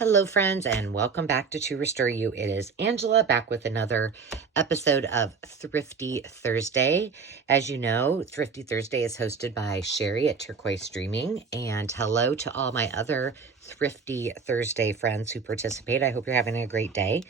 Hello, friends, and welcome back to Restore You. It is Angela back with another episode of Thrifty Thursday. As you know, Thrifty Thursday is hosted by Sherry at Turquoise Dreaming. And hello to all my other Thrifty Thursday friends who participate. I hope you're having a great day.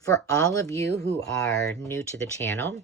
For all of you who are new to the channel,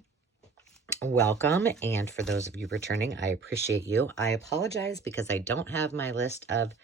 welcome. And for those of you returning, I appreciate you. I apologize because I don't have my list of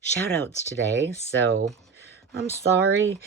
shout outs today. So I'm sorry,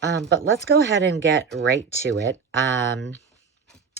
but let's go ahead and get right to it.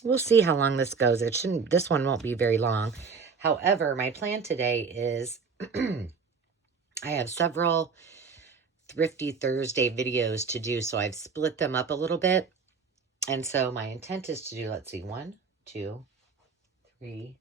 We'll see how long this goes. This one won't be very long. However, my plan today is I have several Thrifty Thursday videos to do, so I've split them up a little bit. And so my intent is to do, let's see, 1, 2, 3,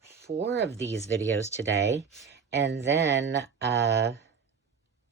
4 of these videos today. And then,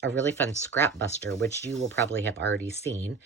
a really fun scrap buster, which you will probably have already seen.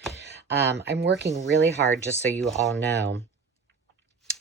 I'm working really hard, just so you all know,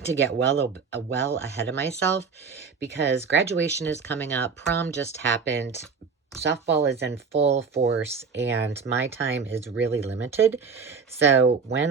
to get well ahead of myself because graduation is coming up. Prom just happened. Softball is in full force and my time is really limited. So when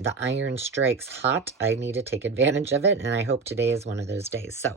the iron strikes hot, I need to take advantage of it, and I hope today is one of those days. So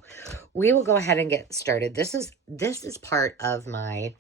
we will go ahead and get started. This is part of my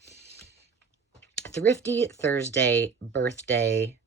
Thrifty Thursday birthday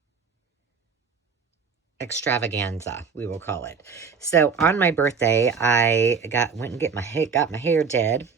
extravaganza, we will call it. So on my birthday, I went and got my hair did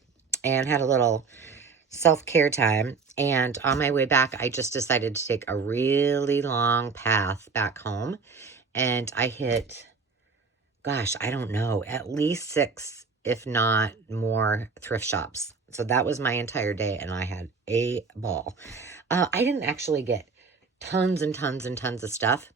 and had a little self-care time. And on my way back, I just decided to take a really long path back home. And I hit, gosh, I don't know, at least 6, if not more, thrift shops. So that was my entire day, and I had a ball. I didn't actually get tons and tons and tons of stuff,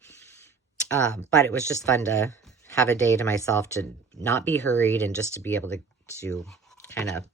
but it was just fun to have a day to myself, to not be hurried and just to be able to kind of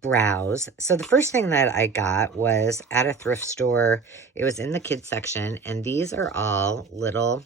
browse. So the first thing that I got was at a thrift store. It was in the kids section, and these are all little...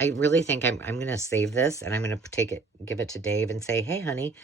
I really think I'm going to save this, and I'm going to give it to Dave and say, hey, honey,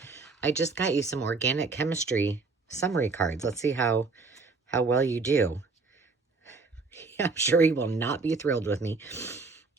I just got you some organic chemistry summary cards. Let's see how well you do. I'm sure he will not be thrilled with me.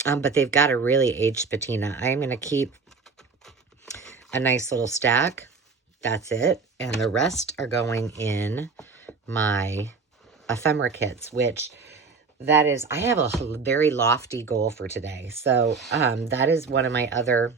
But they've got a really aged patina. I'm going to keep a nice little stack. That's it. And the rest are going in my ephemera kits, which... that is, I have a very lofty goal for today. So that is one of my other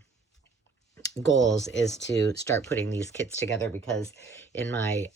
goals, is to start putting these kits together, because in my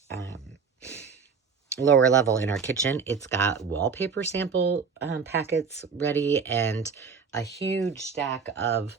lower level in our kitchen, it's got wallpaper sample packets ready and a huge stack of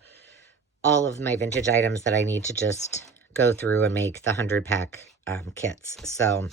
all of my vintage items that I need to just go through and make the 100-pack kits. So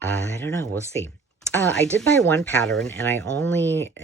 I don't know. We'll see. I did buy one pattern, and I only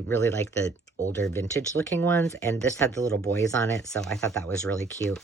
really like the older vintage looking ones, and this had the little boys on it, so I thought that was really cute.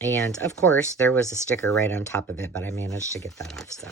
And of course, there was a sticker right on top of it, but I managed to get that off. So,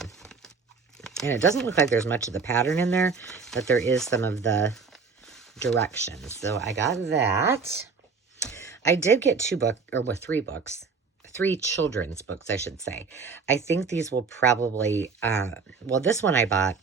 and it doesn't look like there's much of the pattern in there, but there is some of the directions. So I got that. I did get 3 children's books, I should say. I think these will probably, well, this one I bought,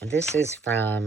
this is from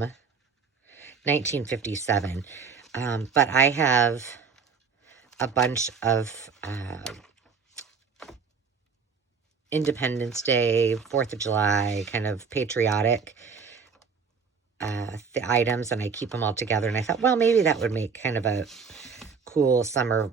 1957, but I have a bunch of Independence Day, 4th of July, kind of patriotic the items, and I keep them all together, and I thought, well, maybe that would make kind of a cool summer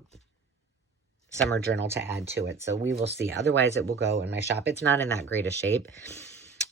journal to add to it. So we will see. Otherwise, it will go in my shop. It's not in that great a shape.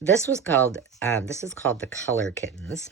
This is called the Color Kittens.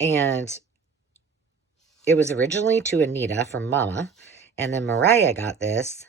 And it was originally to Anita from Mama. And then Mariah got this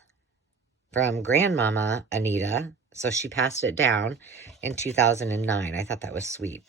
from Grandmama Anita. So she passed it down in 2009. I thought that was sweet.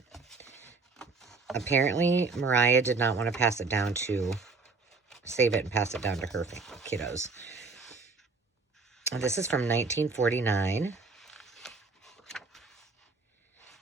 Apparently, Mariah did not want to pass it down to... save it and pass it down to her kiddos. This is from 1949.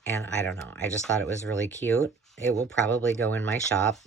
And I don't know. I just thought it was really cute. It will probably go in my shop.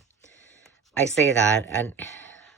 I say that, and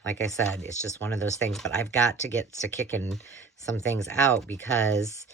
like I said, it's just one of those things. But I've got to get to kicking some things out because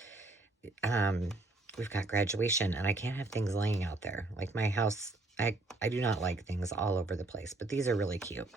we've got graduation and I can't have things laying out there. Like my house, I do not like things all over the place. But these are really cute.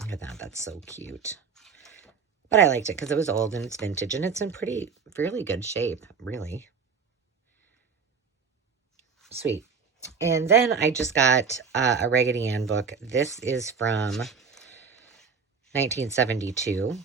Look at that. That's so cute. But I liked it because it was old and it's vintage. And it's in fairly good shape, really. Sweet. And then I just got a Raggedy Ann book. This is from 1972.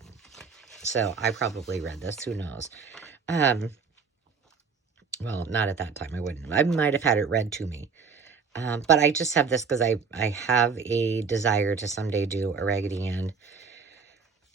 So I probably read this. Who knows? Well, not at that time. I wouldn't. I might have had it read to me. But I just have this because I have a desire to someday do a Raggedy Ann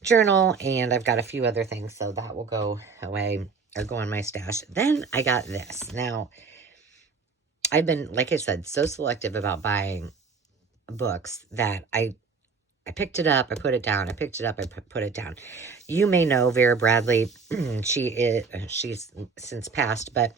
journal. And I've got a few other things. So that will go away or go on my stash. Then I got this. Now, I've been, like I said, so selective about buying books that I picked it up, I put it down. I picked it up, I put it down. You may know Vera Bradley. She's since passed, but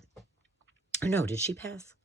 oh no, did she pass?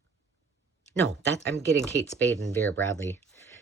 No, I'm getting Kate Spade and Vera Bradley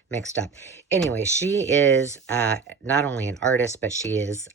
mixed up. Anyway, she is not only an artist, but she is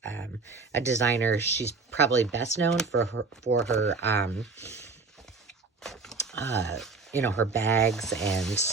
a designer. She's probably best known for her her bags and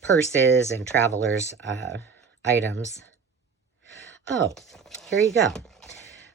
purses and travelers items. Oh, here you go.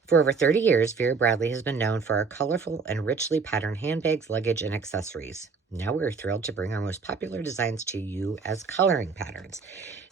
For over 30 years, Vera Bradley has been known for her colorful and richly patterned handbags, luggage, and accessories. Now we're thrilled to bring our most popular designs to you as coloring patterns.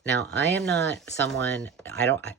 Now, I am not someone, I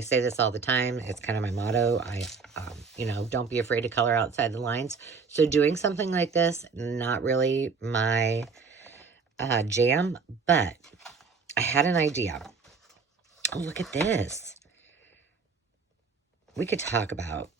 say this all the time. It's kind of my motto. Don't be afraid to color outside the lines. So doing something like this, not really my jam, but I had an idea. Oh, look at this. We could talk about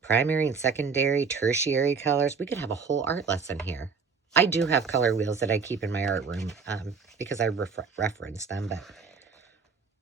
primary and secondary, tertiary colors. We could have a whole art lesson here. I do have color wheels that I keep in my art room because I reference them, but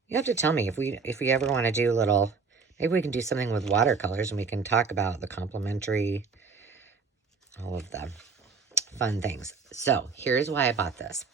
you have to tell me if we ever want to do maybe we can do something with watercolors and we can talk about the complementary, all of the fun things. So here's why I bought this.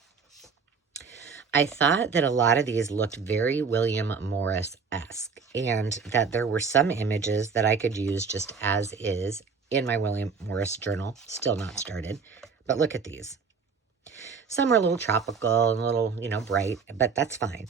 I thought that a lot of these looked very William Morris-esque and that there were some images that I could use just as is in my William Morris journal. Still not started, but look at these. Some are a little tropical and a little, bright, but that's fine.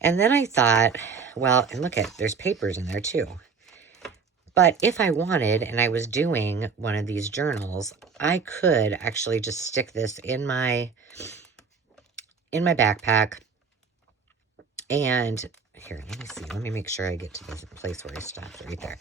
And then I thought, well, and look there's papers in there too. But if I wanted, and I was doing one of these journals, I could actually just stick this in my backpack. And here, let me see. Let me make sure I get to the place where I stopped right there.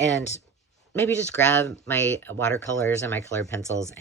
And maybe just grab my watercolors and my colored pencils,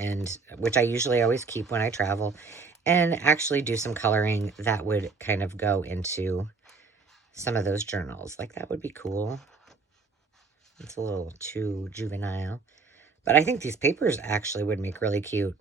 which I usually always keep when I travel, and actually do some coloring that would kind of go into some of those journals. Like, that would be cool. It's a little too juvenile. But I think these papers actually would make really cute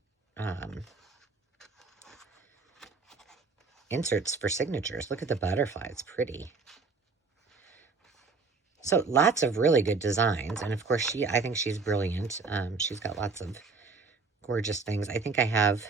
inserts for signatures. Look at the butterfly. It's pretty. So lots of really good designs. And of course, I think she's brilliant. She's got lots of gorgeous things. I think I have,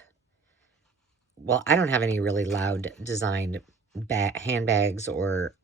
well, I don't have any really loud designed handbags or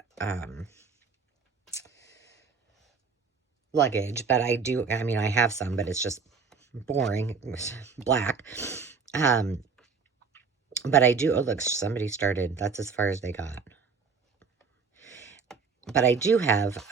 luggage, but I do, I have some, but it's just boring, black. But I do, oh, look, somebody started, that's as far as they got. But I do have,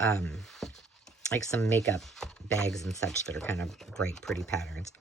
like some makeup bags and such that are kind of bright, pretty patterns.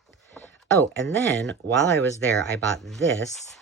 Oh, and then while I was there, I bought this.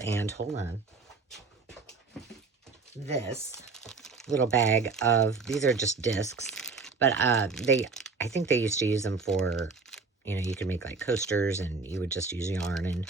And, hold on. This little bag of, these are just discs. But I think they used to use them for, you could make like coasters and you would just use yarn. And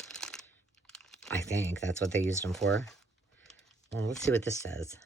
I think that's what they used them for. Well, let's see what this says.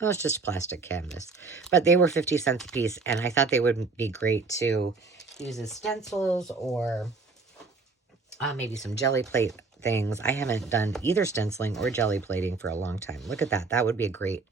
Oh, it's just plastic canvas. But they were 50 cents a piece, and I thought they would be great to use as stencils or maybe some jelly plate things. I haven't done either stenciling or jelly plating for a long time. Look at that. That would be a great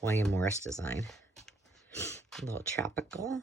William Morris design. A little tropical.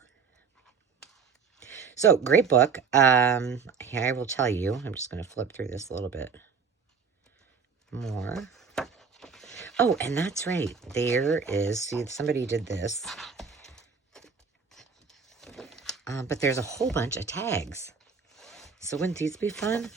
So, great book. I will tell you, I'm just going to flip through this a little bit more. Oh, and that's right. There is, see, somebody did this. But there's a whole bunch of tags. So wouldn't these be fun?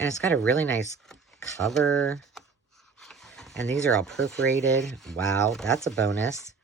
And it's got a really nice cover. And these are all perforated. Wow, that's a bonus.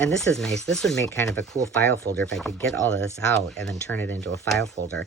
And this is nice. This would make kind of a cool file folder if I could get all of this out and then turn it into a file folder.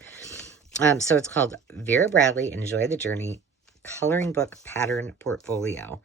So it's called Vera Bradley, Enjoy the Journey, Coloring Book Pattern Portfolio.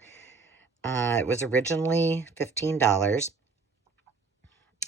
It was originally $15.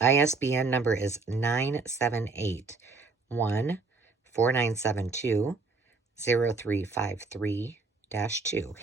ISBN number is 978-1-4972-0353-2.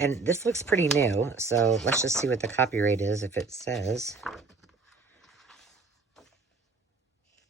And this looks pretty new, so let's just see what the copyright is if it says.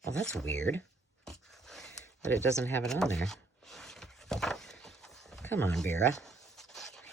Well, that's weird. But it doesn't have it on there. Come on, Vera.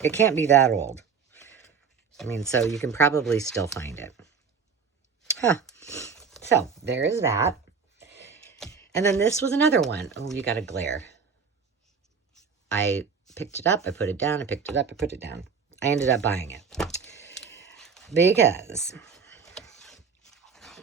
It can't be that old. I mean, so you can probably still find it. Huh. So, there is that. And then this was another one. Oh, you got a glare. I picked it up, I put it down, I picked it up, I put it down. I ended up buying it. Because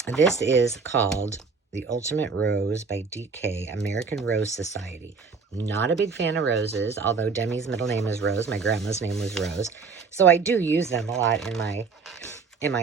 this is called The Ultimate Rose by DK, American Rose Society. Not a big fan of roses, although Demi's middle name is Rose. My grandma's name was Rose. So I do use them a lot in my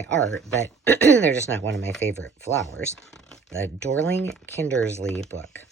art, but they're just not one of my favorite flowers. The Dorling Kindersley book.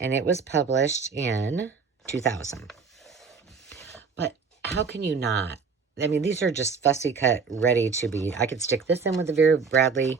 And it was published in 2000. But how can you not? I mean, these are just fussy cut, ready to be. I could stick this in with the Vera Bradley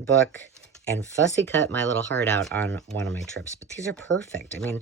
book and fussy cut my little heart out on one of my trips. But these are perfect. I mean,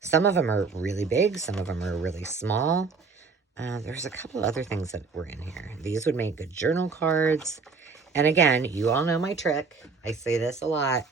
some of them are really big. Some of them are really small. There's a couple of other things that were in here. These would make good journal cards. And again, you all know my trick. I say this a lot.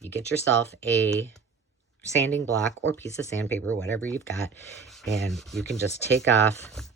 You get yourself a sanding block or piece of sandpaper, whatever you've got, and you can just take off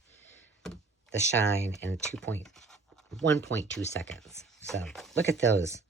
the shine in 1.2 seconds. So look at those.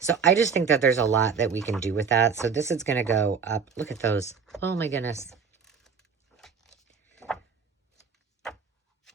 So I just think that there's a lot that we can do with that. So this is going to go up. Look at those. Oh my goodness.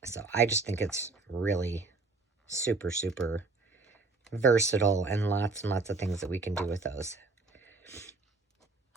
So I just think it's really super, super versatile and lots of things that we can do with those.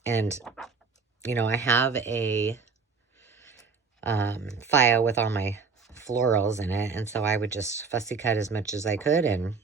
And, you know, I have a file with all my florals in it. And so I would just fussy cut as much as I could and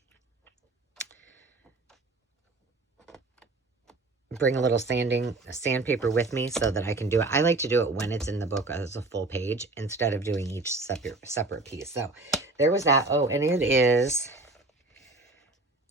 bring a little sandpaper with me so that I can do it. I like to do it when it's in the book as a full page instead of doing each separate piece. So there was that. Oh, and it is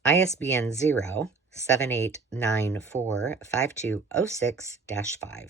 ISBN 078945206-5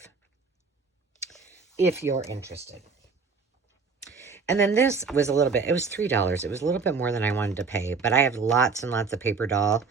if you're interested. And then this was a little bit, it was $3. It was a little bit more than I wanted to pay, but I have lots and lots of paper doll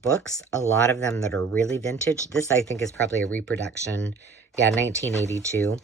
books, a lot of them that are really vintage. This, I think, is probably a reproduction. Yeah, 1982.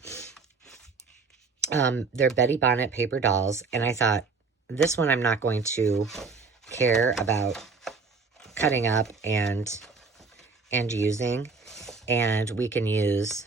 They're Betty Bonnet paper dolls, and I thought, this one I'm not going to care about cutting up and using, and we can use,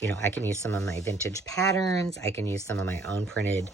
you know, I can use some of my vintage patterns. I can use some of my own printed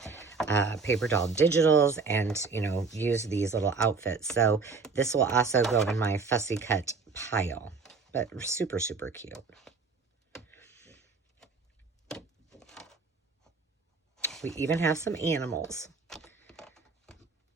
paper doll digitals and, you know, use these little outfits. So this will also go in my fussy cut pile, but super, super cute. We even have some animals.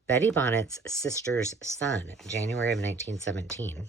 Betty Bonnet's Sister's Son, January of 1917.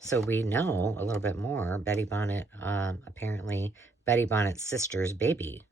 So we know a little bit more. Betty Bonnet, apparently Betty Bonnet's sister's baby.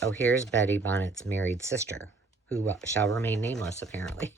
Oh, here's Betty Bonnet's married sister, who shall remain nameless, apparently.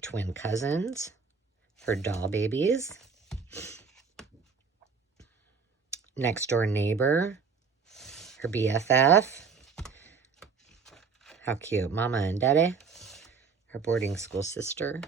Twin cousins, her doll babies, next door neighbor, her BFF. How cute. Mama and Daddy, her boarding school sister.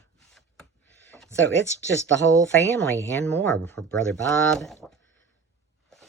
So it's just the whole family and more. Her brother Bob,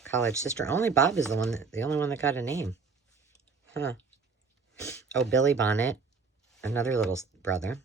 college sister. Only Bob is the only one that got a name. Huh. Oh, Billy Bonnet, another little brother.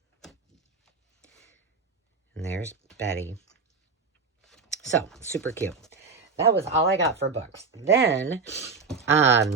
And there's Betty. So, super cute. That was all I got for books. Then, I'll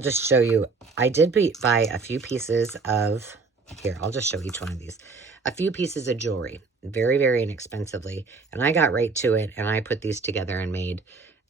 just show you. I did buy a few pieces of, here, I'll just show each one of these. A few pieces of jewelry, very, very inexpensively. And I got right to it, and I put these together and made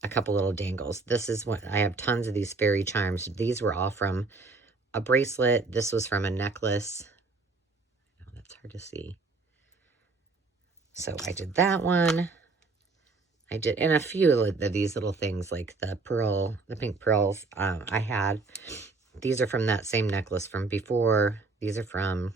a couple little dangles. This is what, I have tons of these fairy charms. These were all from a bracelet. This was from a necklace. Oh, that's hard to see. So I did that one. I did, and a few of these little things like the pink pearls I had. These are from that same necklace from before. These are from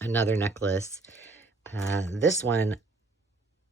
another necklace. This one,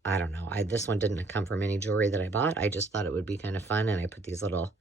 I don't know. This one didn't come from any jewelry that I bought. I just thought it would be kind of fun, and I put these little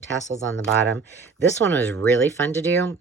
tassels on the bottom. This one was really fun to do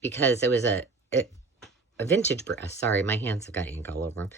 because it was a vintage, sorry, my hands have got ink all over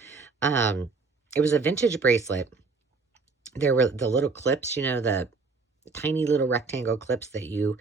them. It was a vintage bracelet. There were the little clips, you know, the tiny little rectangle clips that you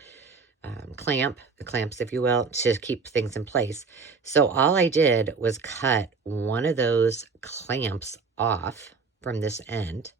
clamp, the clamps, if you will, to keep things in place. So all I did was cut one of those clamps off from this end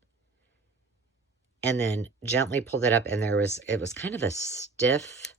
and then gently pulled it up, and it was kind of a stiff,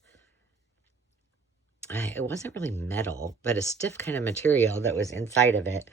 it wasn't really metal, but a stiff kind of material that was inside of it.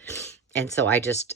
And so I just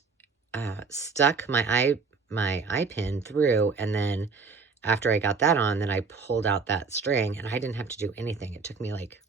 stuck my eye pin through, and then after I got that on, then I pulled out that string, and I didn't have to do anything. It took me like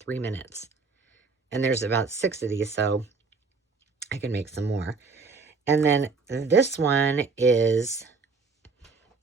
3 minutes. And there's about 6 of these, so I can make some more. And then this one is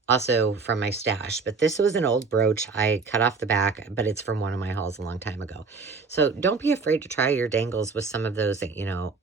also from my stash, but this was an old brooch. I cut off the back, but it's from one of my hauls a long time ago. So don't be afraid to try your dangles with some of those, you know,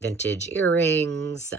vintage earrings,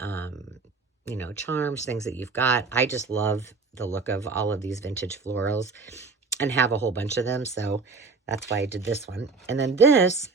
you know, charms, things that you've got. I just love the look of all of these vintage florals and have a whole bunch of them. So that's why I did this one. And then this,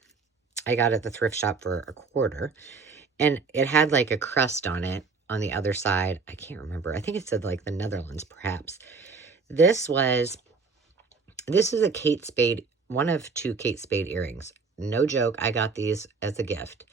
I got at the thrift shop for $1.25, and it had like a crust on it on the other side. I can't remember. I think it said like the Netherlands, perhaps. This is a Kate Spade, one of 2 Kate Spade earrings. No joke. I got these as a gift.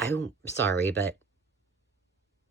I'm sorry, but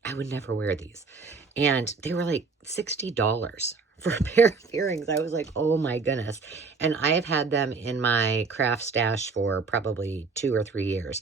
I would never wear these. And they were like $60 for a pair of earrings. I was like, oh my goodness. And I have had them in my craft stash for probably 2 or 3 years.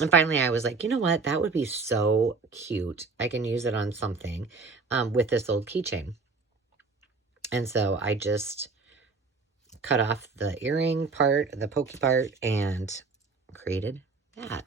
And finally I was like, you know what? That would be so cute. I can use it on something with this old keychain. And so I just cut off the earring part, the pokey part, and created that.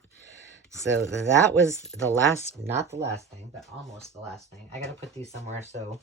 So that was the last, not the last thing, but almost the last thing. I got to put these somewhere. So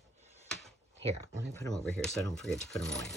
here, let me put them over here so I don't forget to put them away.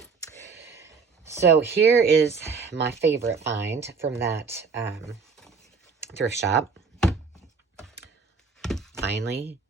So here is my favorite find from that thrift shop. Finally,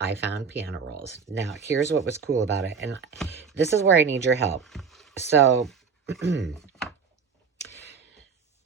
I found piano rolls. Now, here's what was cool about it. And this is where I need your help. So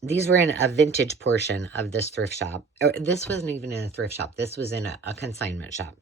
these were in a vintage portion of this thrift shop. This wasn't even in a thrift shop. This was in a consignment shop.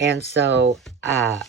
And so I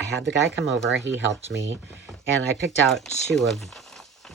had the guy come over. He helped me. And I picked out two of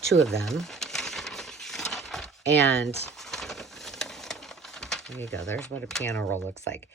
them. And there you go. There's what a piano roll looks like.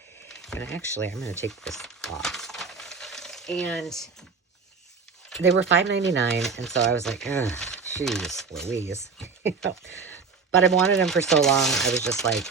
And actually, I'm going to take this off. And they were $5.99. And so I was like, ugh. Jeez Louise. But I wanted them for so long, I was just like,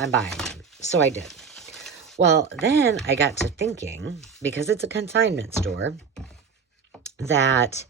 I'm buying them. So I did. Well, then I got to thinking, because it's a consignment store, that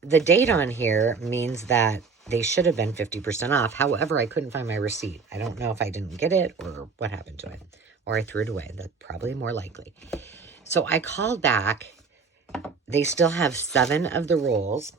the date on here means that they should have been 50% off. However, I couldn't find my receipt. I don't know if I didn't get it or what happened to it. Or I threw it away. That's probably more likely. So I called back. They still have 7 of the rolls.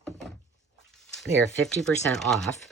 They are 50% off.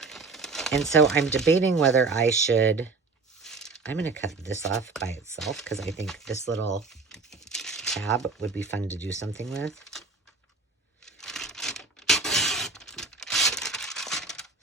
And so I'm debating whether I should... I'm going to cut this off by itself because I think this little tab would be fun to do something with.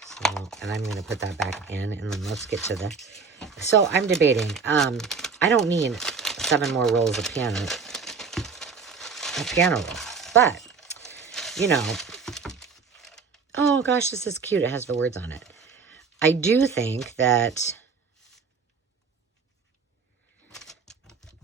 So, and I'm going to put that back in, and then let's get to the... So I'm debating. I don't need 7 more rolls of piano roll. But, you know, oh gosh, this is cute. It has the words on it. I do think that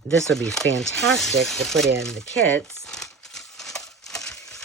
this would be fantastic to put in the kits,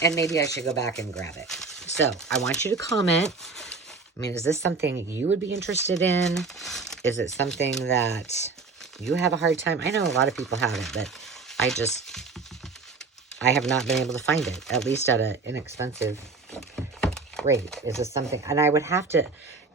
and maybe I should go back and grab it. So I want you to comment. I mean, is this something you would be interested in? Is it something that you have a hard time? I know a lot of people have it, but I have not been able to find it, at least at an inexpensive rate. Is this something, and I would have to,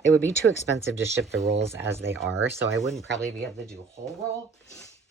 it would be too expensive to ship the rolls as they are, so I wouldn't probably be able to do a whole roll,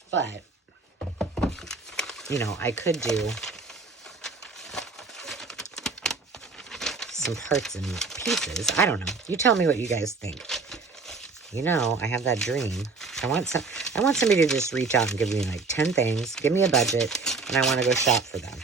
but, you know, I could do some parts and pieces. I don't know. You tell me what you guys think. You know, I have that dream. I want somebody to just reach out and give me like 10 things, give me a budget, and I want to go shop for them.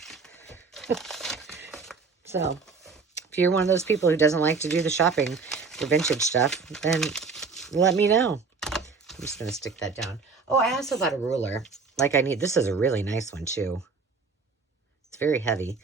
So, if you're one of those people who doesn't like to do the shopping for vintage stuff, then let me know. I'm just going to stick that down. Oh, I also bought a ruler. Like I need, this is a really nice one too. It's very heavy.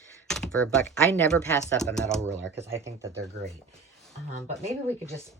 For $1, I never pass up a metal ruler because I think that they're great. But maybe we could just,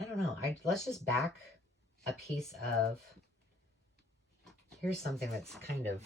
I don't know. Let's just back a piece of, here's something that's kind of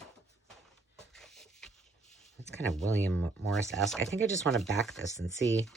William Morris-esque. I think I just want to back this and see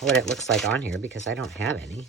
what it looks like on here because I don't have any.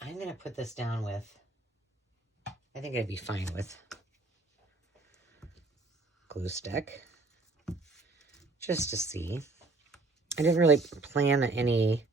I'm gonna put this down with, I think it'd be fine with glue stick, just to see. I didn't really plan any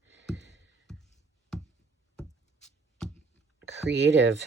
creative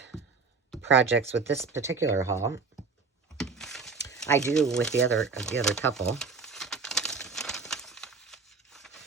projects with this particular haul. I do with the other couple.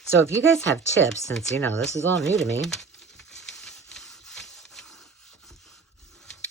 So if you guys have tips, since, you know, this is all new to me,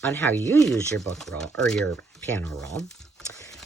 on how you use your book roll or your piano roll,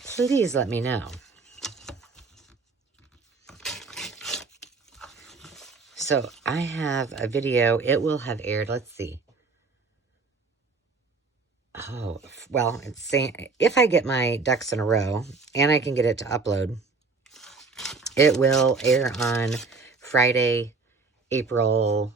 please let me know. So I have a video. It will have aired. Let's see. Oh, well, it's saying if I get my ducks in a row and I can get it to upload, it will air on Friday, April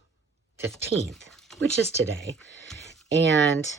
15th, which is today. And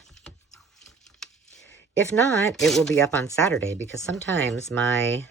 if not, it will be up on Saturday because sometimes my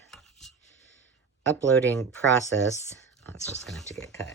uploading process, oh, it's just going to have to get cut.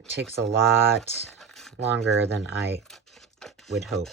It takes a lot longer than I would hope.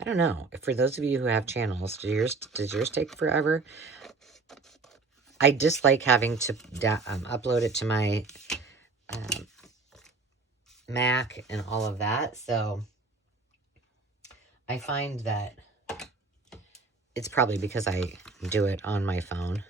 I don't know. For those of you who have channels, does yours take forever? I dislike having to upload it to my Mac and all of that. So I find that it's probably because I do it on my phone.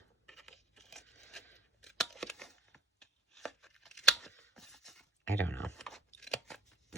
I don't know.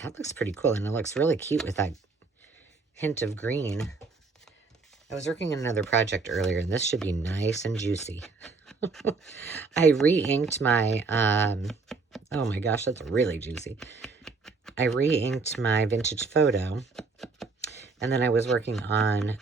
That looks pretty cool, and it looks really cute with that hint of green. I was working on another project earlier, and this should be nice and juicy. I re-inked my, oh my gosh, that's really juicy. I re-inked my vintage photo, and then I was working on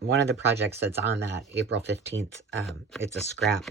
one of the projects that's on that April 15th. It's a scrap.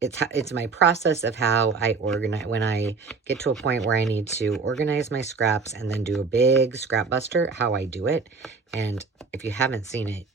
It's my process of how I organize when I get to a point where I need to organize my scraps and then do a big scrap buster, how I do it. And if you haven't seen it,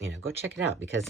you know, go check it out because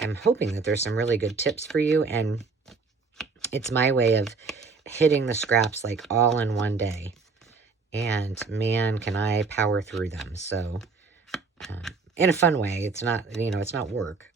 I'm hoping that there's some really good tips for you. And it's my way of hitting the scraps like all in one day. And man, can I power through them. So in a fun way. It's not, you know, it's not work.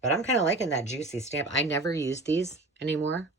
But I'm kind of liking that juicy stamp. I never use these anymore.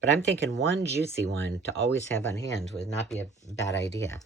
But I'm thinking one juicy one to always have on hand would not be a bad idea.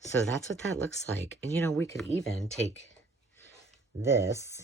So that's what that looks like. And, you know, we could even take this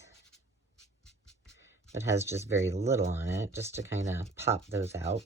that has just very little on it just to kind of pop those out.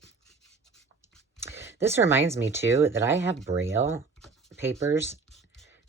This reminds me, too, that I have Braille papers.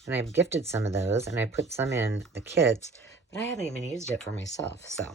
And I've gifted some of those. And I put some in the kits. But I haven't even used it for myself. So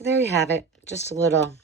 there you have it. Just a little,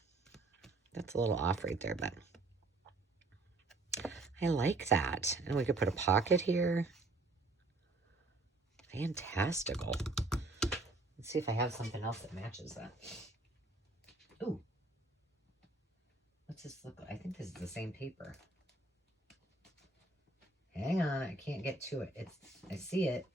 that's a little off right there. But I like that. And we could put a pocket here. Fantastical. Let's see if I have something else that matches that. Ooh. What's this look like? I think this is the same paper. Hang on, I can't get to it. I see it.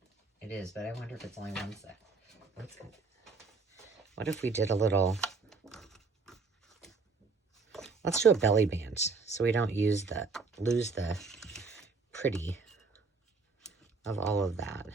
It is, but I wonder if it's only one set. What if we did a little... Let's do a belly band so we don't lose the pretty of all of that.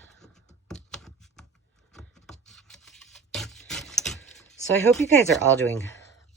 So I hope you guys are all doing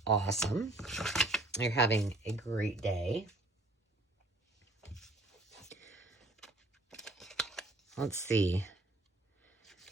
awesome. You're having a great day. Let's see.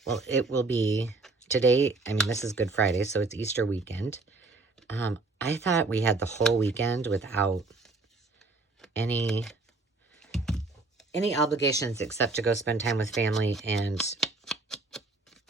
Well, it will be today. I mean, this is Good Friday, so it's Easter weekend. I thought we had the whole weekend without any obligations except to go spend time with family and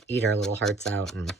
eat our little hearts out and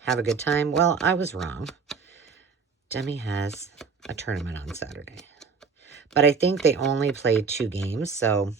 have a good time. Well, I was wrong. Demi has a tournament on Saturday. But I think they only played 2 games, so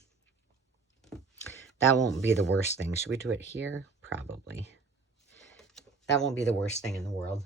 that won't be the worst thing. Should we do it here? Probably. That won't be the worst thing in the world.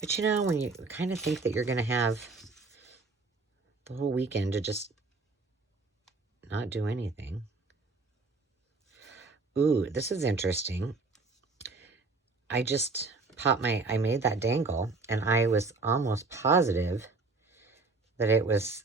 But you know, when you kind of think that you're going to have the whole weekend to just not do anything. Ooh, this is interesting. I just I made that dangle, and I was almost positive that it was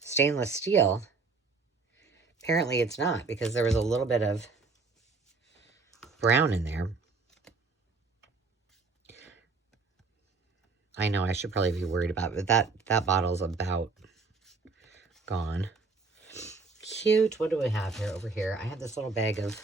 stainless steel. Apparently it's not, because there was a little bit of brown in there. I know I should probably be worried about it, but that bottle's about gone. Cute. What do we have here? Over here, I have this little bag of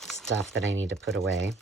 stuff that I need to put away.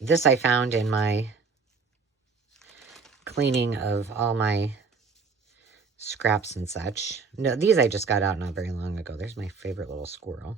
This I found in my cleaning of all my scraps and such. No, these I just got out not very long ago. There's my favorite little squirrel.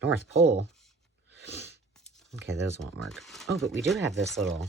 North Pole. Okay, those won't work. Oh, but we do have this little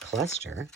cluster.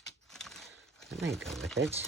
That might go with it.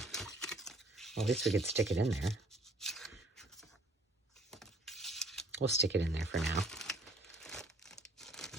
Well, at least we could stick it in there. We'll stick it in there for now.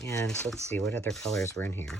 And let's see what other colors were in here.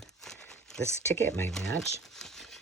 This ticket might match.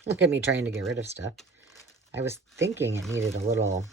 Look at me trying to get rid of stuff. I was thinking it needed a little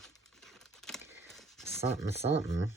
something, something.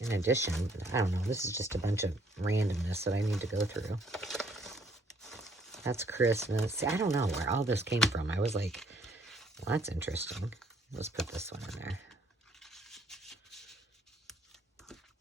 In addition, I don't know, this is just a bunch of randomness that I need to go through. That's Christmas. See, I don't know where all this came from. I was like, well, that's interesting. Let's put this one in there.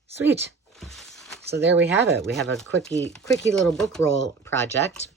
Sweet. So there we have it. We have a quickie little book roll project.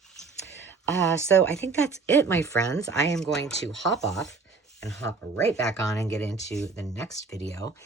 So I think that's it, my friends. I am going to hop off and hop right back on and get into the next video.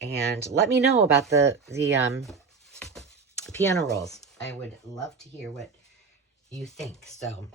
And let me know about the piano rolls. I would love to hear what you think. So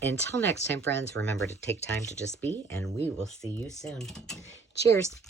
until next time, friends, remember to take time to just be, and we will see you soon. Cheers.